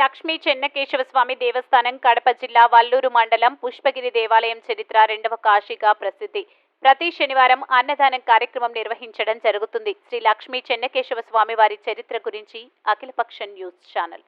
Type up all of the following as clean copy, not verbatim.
లక్ష్మీ చెన్నకేశవ స్వామి దేవస్థానం కడప జిల్లా వల్లూరు మండలం పుష్పగిరి దేవాలయం చరిత్ర రెండవ కాశీగా ప్రసిద్ధి. ప్రతి శనివారం అన్నదానం కార్యక్రమం నిర్వహించడం జరుగుతుంది. శ్రీ లక్ష్మీ చెన్నకేశవ స్వామి వారి చరిత్ర గురించి అఖిలపక్ష న్యూస్ ఛానల్.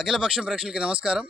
అఖిలపక్షం ప్రేక్షకులకి నమస్కారం.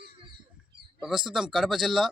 ప్రస్తుతం కడప జిల్లా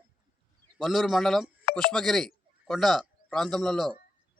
వల్లూరు మండలం పుష్పగిరి కొండ ప్రాంతంలో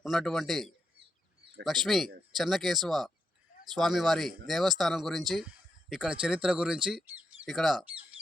ఉన్నటువంటి లక్ష్మీ చెన్నకేశవ స్వామివారి దేవస్థానం గురించి, ఇక్కడ చరిత్ర గురించి, ఇక్కడ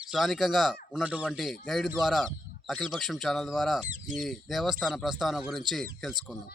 స్థానికంగా ఉన్నటువంటి గైడ్ ద్వారా అఖిలపక్షం ఛానల్ ద్వారా ఈ దేవస్థాన ప్రస్థానం గురించి తెలుసుకుందాం.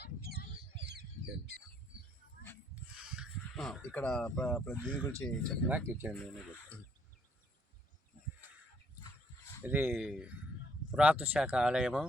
ఇక్కడ దీని గురించి చెప్పండి. ఇది పురాతన శాఖ ఆలయము.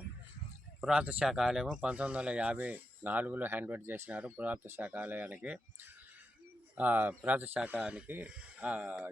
1954లో హ్యాండ్ఓవర్ చేసినారు పురాతన శాఖ ఆలయానికి. పురాతన శాఖానికి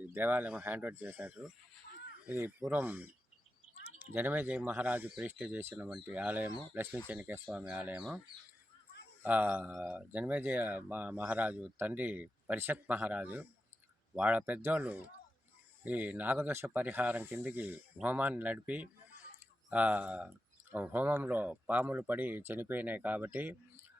ఈ దేవాలయం హ్యాండ్ఓవర్ చేశారు. ఇది పూర్వం జనమేజయ మహారాజు ప్రతిష్ఠ చేసినటువంటి ఆలయము, లక్ష్మీ చెన్నకేశవ స్వామి ఆలయము. జనమేజయ మహారాజు తండ్రి పరిషత్ మహారాజు వాళ్ళ పెద్దోళ్ళు ఈ నాగదోష పరిహారం కిందికి హోమాన్ని నడిపి హోమంలో పాములు పడి చనిపోయినాయి కాబట్టి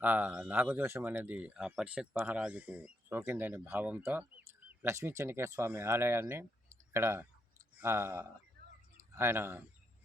ఆ నాగదోషం అనేది ఆ పరిషత్ మహారాజుకు సోకిందనే భావంతో లక్ష్మీ చెన్నకేశవ స్వామి ఆలయాన్ని ఇక్కడ ఆయన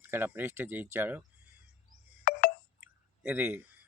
ఇక్కడ ప్రతిష్ఠ చేయించాడు. ఇది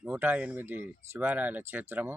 108 శివాలయాల క్షేత్రము,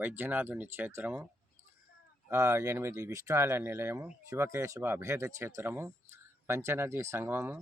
వైద్యనాథుని క్షేత్రము, 8 విష్ణువాలయ నిలయము, శివకేశవ అభేద క్షేత్రము, పంచనది సంగమము,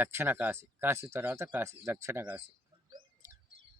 దక్షిణ కాశీ, కాశీ తర్వాత కాశీ, దక్షిణ కాశీ.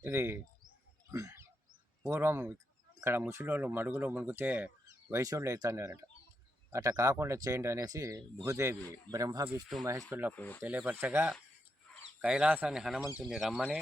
ఇది పూర్వం ఇక్కడ ముసలోళ్ళు మడుగులో మునిగితే వయసోళ్ళు అవుతున్నారట. అట్లా కాకుండా చేయండి అనేసి భూదేవి బ్రహ్మ విష్ణు మహేశ్వరులకు తెలియపరచగా కైలాసాన్ని హనుమంతుని రమ్మని,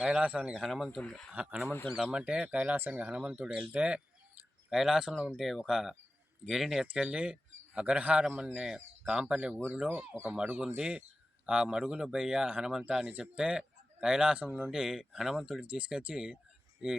కైలాసానికి హనుమంతుని రమ్మంటే కైలాసానికి హనుమంతుడు వెళ్తే కైలాసంలో ఉండే ఒక గిరిని ఎత్తుకెళ్ళి అగ్రహారం అనే కాంపల్లి ఊరిలో ఒక మడుగుంది, ఆ మడుగులో బయ్య హనుమంత అని చెప్తే కైలాసం నుండి హనుమంతుడిని తీసుకొచ్చి ఈ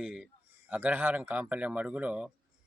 అగ్రహారం కాంపల్లి మడుగులో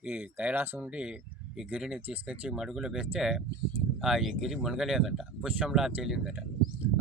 ఈ కైలాసం నుండి ఈ గిరిని తీసుకొచ్చి మడుగులో వేస్తే ఈ గిరి మునగలేదంట, పుష్పంలా తేలిందట.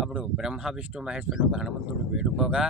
అప్పుడు బ్రహ్మ విష్ణు మహేశ్వరులకు హనుమంతుడు వేడుకోగా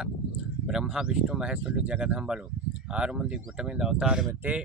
బ్రహ్మ విష్ణు మహేశ్వరులు జగదంబలు 6 మంది గుట్ట మీద అవతారం ఎత్తి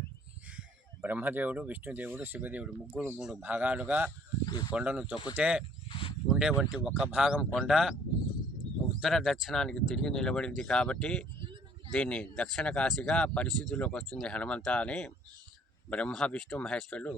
బ్రహ్మదేవుడు, విష్ణుదేవుడు, శివదేవుడు ముగ్గురు 3 భాగాలుగా ఈ కొండను తొక్కితే ఉండేవంటి ఒక భాగం కొండ ఉత్తర దక్షిణానికి తిరిగి నిలబడింది. కాబట్టి దీన్ని దక్షిణ కాశీగా పరిస్థితుల్లోకి వస్తుంది హనుమంత అని బ్రహ్మ విష్ణు మహేశ్వరులు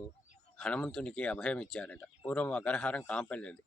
హనుమంతునికి అభయం ఇచ్చారట. పూర్వం అగ్రహారం కాంపల్లేదు.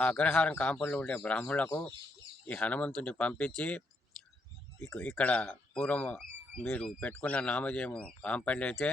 ఆ అగ్రహారం కాంపల్లో ఉండే బ్రాహ్మణులకు ఈ హనుమంతుని పంపించి ఇక్కడ పూర్వం మీరు పెట్టుకున్న నామధేయము కాంపల్లి అయితే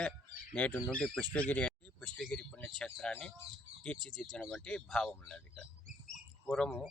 నేటి నుండి పుష్పగిరి అంటే పుష్పగిరి పుణ్యక్షేత్రాన్ని తీర్చిదిద్దిన వంటి భావం ఉన్నది. ఇక్కడ పూర్వము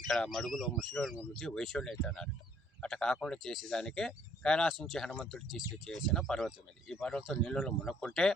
ఇక్కడ మడుగులో ముసలోళ్ళు మునిగి వైశ్యులు అవుతున్నారట. అట్లా కాకుండా చేసేదానికే కైలాసం నుంచి హనుమంతుడు తీసుకొచ్చేసిన పర్వతం ఇది. ఈ పర్వతం నీళ్ళలో మునక్కుంటే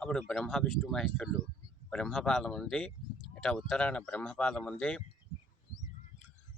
అప్పుడు బ్రహ్మ విష్ణు మహేశ్వరులు బ్రహ్మపాదం ఉంది, ఇట్లా ఉత్తరాన బ్రహ్మపాదం ఉంది,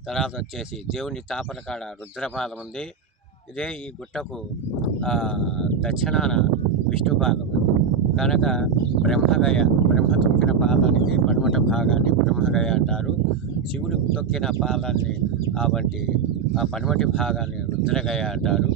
తర్వాత వచ్చేసి దేవుని తాపన కాడ రుద్రపాదం ఉంది. ఇదే ఈ గుట్టకు దక్షిణాన విష్ణుపాదం ఉంది కనుక బ్రహ్మగయ, బ్రహ్మ తొక్కిన పాదానికి పడమట భాగాన్ని బ్రహ్మగయ అంటారు. శివుడు తొక్కిన పాదాన్ని ఆ పడమటి భాగాన్ని రుద్రగయ అంటారు.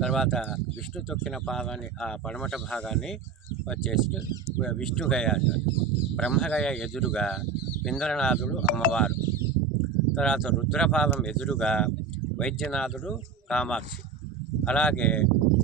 తర్వాత విష్ణు తొక్కిన పాదాన్ని ఆ పడమట భాగాన్ని వచ్చేసి విష్ణుగయ అంటారు. బ్రహ్మగయ ఎదురుగా ఇంద్రనాథుడు అమ్మవారు, తర్వాత రుద్రపాదం ఎదురుగా వైద్యనాథుడు కామాక్షి, అలాగే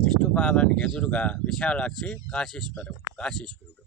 విష్ణుపాదానికి ఎదురుగా విశాలాక్షి కాశీశ్వరుడు.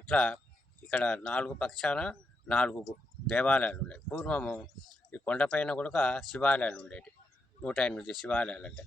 అట్లా ఇక్కడ 4 పక్షాన 4 దేవాలయాలు ఉన్నాయి. పూర్వము ఈ కొండపైన కూడా శివాలయాలు ఉండేవి, 108 శివాలయాలు అంటే.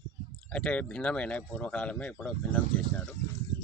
అయితే భిన్నమైన పూర్వకాలమే ఎప్పుడో భిన్నం చేసినాడు.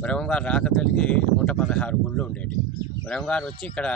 బ్రహ్మంగారు రాకతలికి 116 గుళ్ళు ఉండేవి. బ్రహ్మంగారు వచ్చి ఇక్కడ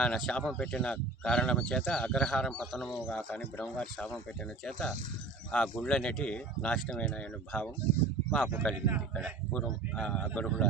ఆయన శాపం పెట్టిన కారణం చేత అగ్రహారం పతనము కాకని బ్రహ్మంగారు శాపం పెట్టిన చేత ఆ గుళ్ళు అనేటివి నాశనమైన భావం మాకు కలిగింది. ఇక్కడ పూర్వం అగ్రహుల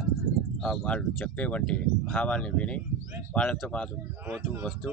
వాళ్ళు చెప్పే వంటి భావాల్ని విని వాళ్ళతో పాటు పోతూ వస్తూ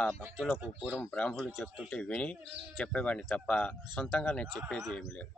ఆ భక్తులకు పూర్వం బ్రాహ్మణులు చెప్తుంటే విని చెప్పేవాడిని తప్ప సొంతంగా నేను చెప్పేది ఏమీ లేదు.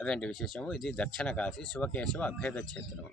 అదేంటి విశేషము. ఇది దక్షిణ కాశీ శివకేశవ అభేద క్షేత్రం.